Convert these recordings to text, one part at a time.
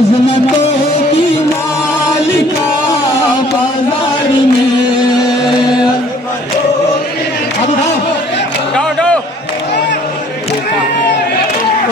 अजमतों की मालिका बाजार में। अब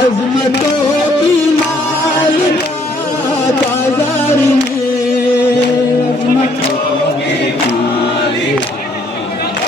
अजमतों की मालिका बाजार में। अजमतों की मालिका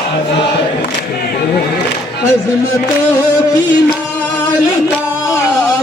बाजार में। अजमतों की मालिका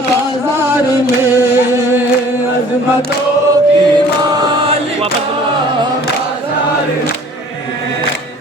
बाजार में।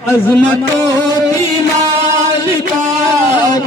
अजमतों की मालिका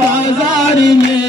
बाजार में।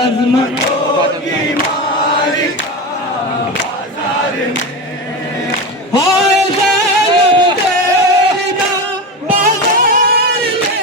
अजमतों की मालिका बाजार में। हाय ज़ैनब तेरा बाजार में।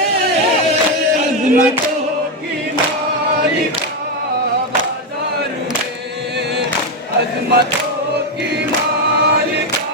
अजमतों की मालिका बाजार में। अजमतों की मालिका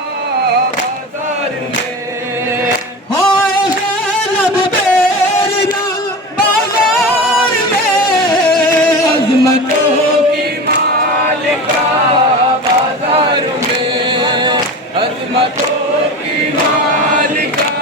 बाजार में। हाय ज़ैनब तेरा बाजार में। अजमतों की मालिका बाजार में। अजमतों की मालिका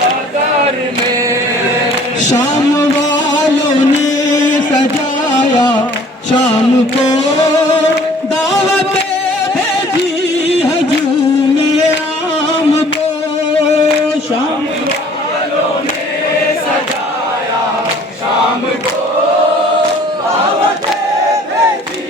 बाजार में। शाम वालों ने सजाया शाम को दावतें भेजी हजूम आम को। शाम वालों ने सजाया शाम को दावतें भेजी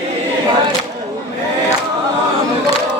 हजूम आम को।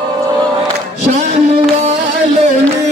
शाम वालों ने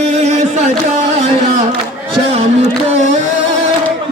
सजाया शाम को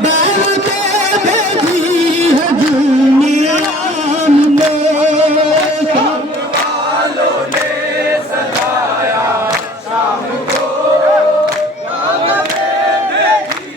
दावतें भेजी हजूम आम को। शाम वालों ने सजाया शाम को दावतें भेजी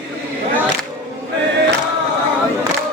हजूम आम को।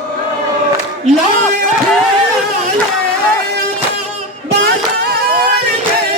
लाए थे बाजार में।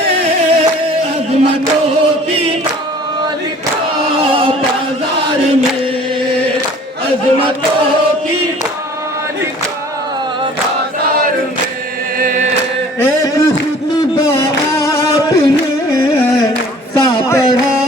अजमतों की मालिका बाजार में। अजमतों की मालिका बाजार में। एक खुतबा आपने सा पढ़ा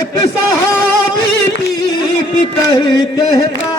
एक सहाबी पीट कर कहता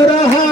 रहा।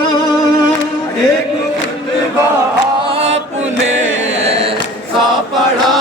एक खुतबा आपने सा पढ़ा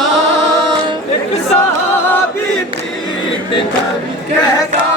एक सहाबी पीट कर कहता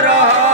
रहा।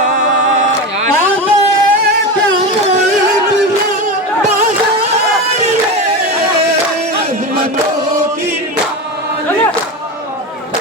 अजमतों की मालिका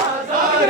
बाजार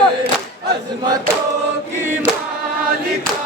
में। अजमतों की मालिका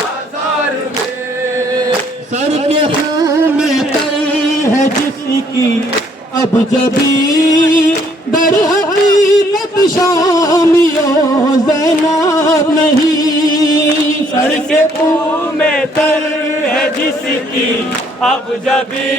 बाजार में। सर के खून में तर है जिसकी अब जबी दर हकीकत शामियों ज़ैनब नहीं। सर के खून में तर है जिसकी अब जबी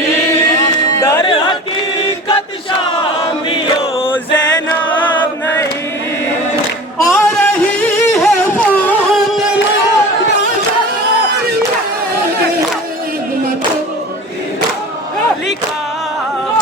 दर हकीकत शामियों ज़ैनब नहीं। आ रही है फातिमा बाजार में। अजमतों की मालिका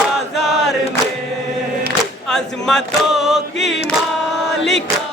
बाजार में। अजमतों की मालिका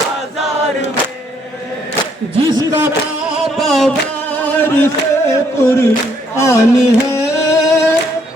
बाजार में। जिसका बाबा वारिसे कुरआन है।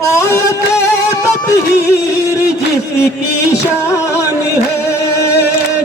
आयते तत्हीर जिसकी शान है।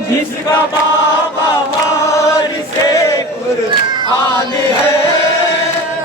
जिसका बाबा वारिसे कुरआन है।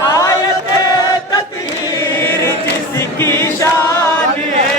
आयते तत्हीर जिसकी शान है।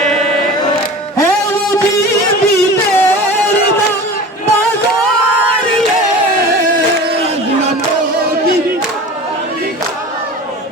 वो बीबी तेरा बाजार में। अजमतों की मालिका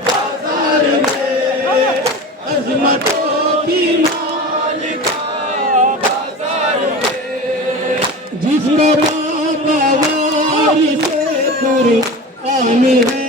बाजार में। अजमतों की मालिका बाजार में। जिसका बाबा वारिसे कुरआन है।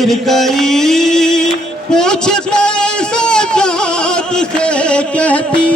गिर गई पूछ कर सजाद से कहती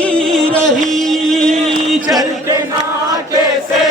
रही, चलते नाके से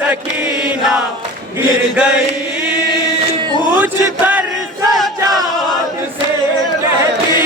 सकीना गिर गई पूछ कर सजाद से कहती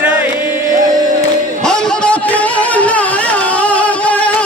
रही, हमको क्यों लाया गया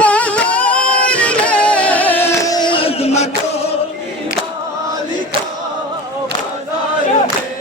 बाजार में, अजमतों की मालिका बाजार में,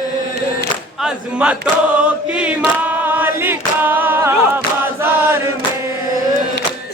अजमतों की मालिका बाजार में।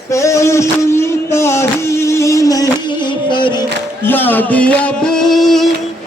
कोई सुनता ही नहीं पर याद अब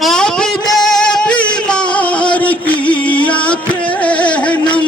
आबिदे बीमार की आंखें नम,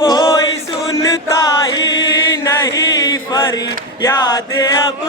कोई सुनता ही नहीं फरियाद अब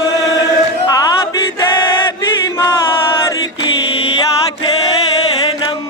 आबिदे बीमार की आंखें नम।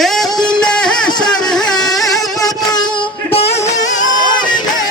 एक महशर है बता बाजार में,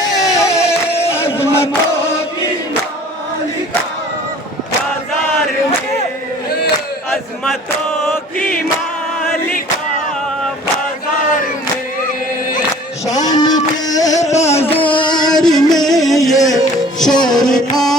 अजमतों की मालिका बाजार में, अजमतों की मालिका बाजार में। शाम के बाजार में ये शोर था,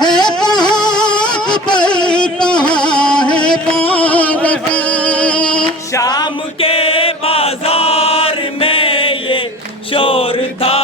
है कहाँ पर कहाँ है बावफा, शाम के बाजार में ये शोर था,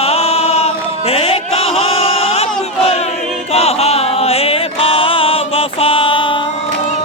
है कहाँ पर कहाँ है बावफा।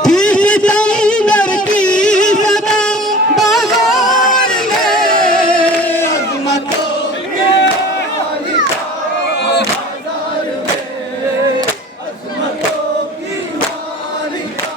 थी सितमगर की सदा बाजार में, अजमतों की मालिका बाजार में, अजमतों की मालिका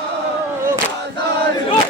बाजार में।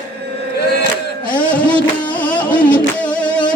ऐ खुदा उनको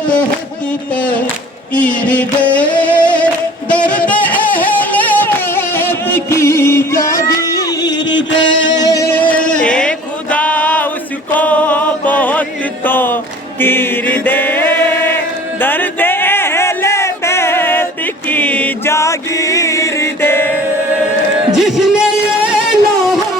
बहुत तकीर दे, दर्द अहले बैत की जागीर दे, ए खुदा उसको बहुत तो कीर दे, दर्द अहले बैत की जागीर दे। जिसने ये लोहा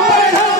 पढ़ा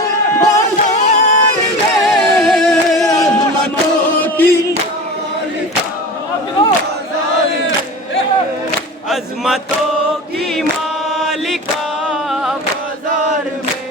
बाजार में, अजमतों की अजमतों की मालिका बाजार में,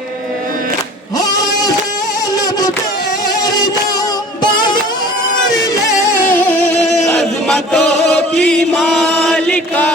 हाय ज़ैनब तेरी जान बाजार में, अजमतों की मालिका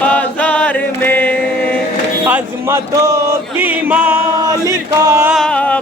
बाजार में, अजमतों की मालिका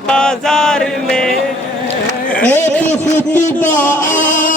बाजार में। एक खुतबा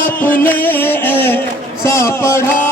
आपने ऐसा पढ़ा,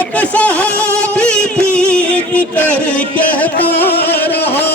एक सहाबी पीट कर कहता रहा,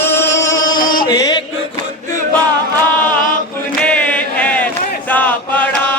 एक खुतबा आपने ऐसा पढ़ा,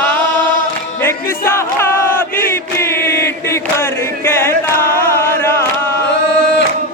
एक सहाबी पीट कर कहता रहा,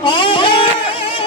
आए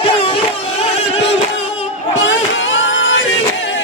जवान बाजार में,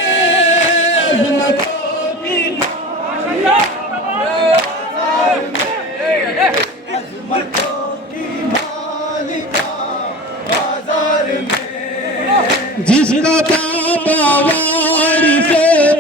अजमतों की जिसका बाबा वारिस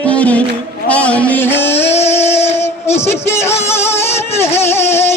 कुरआन है, उसकी आयत है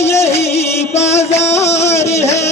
यही बाजार है,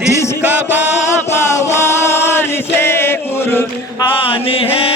जिसका बाबा वारिसे कुरआन है,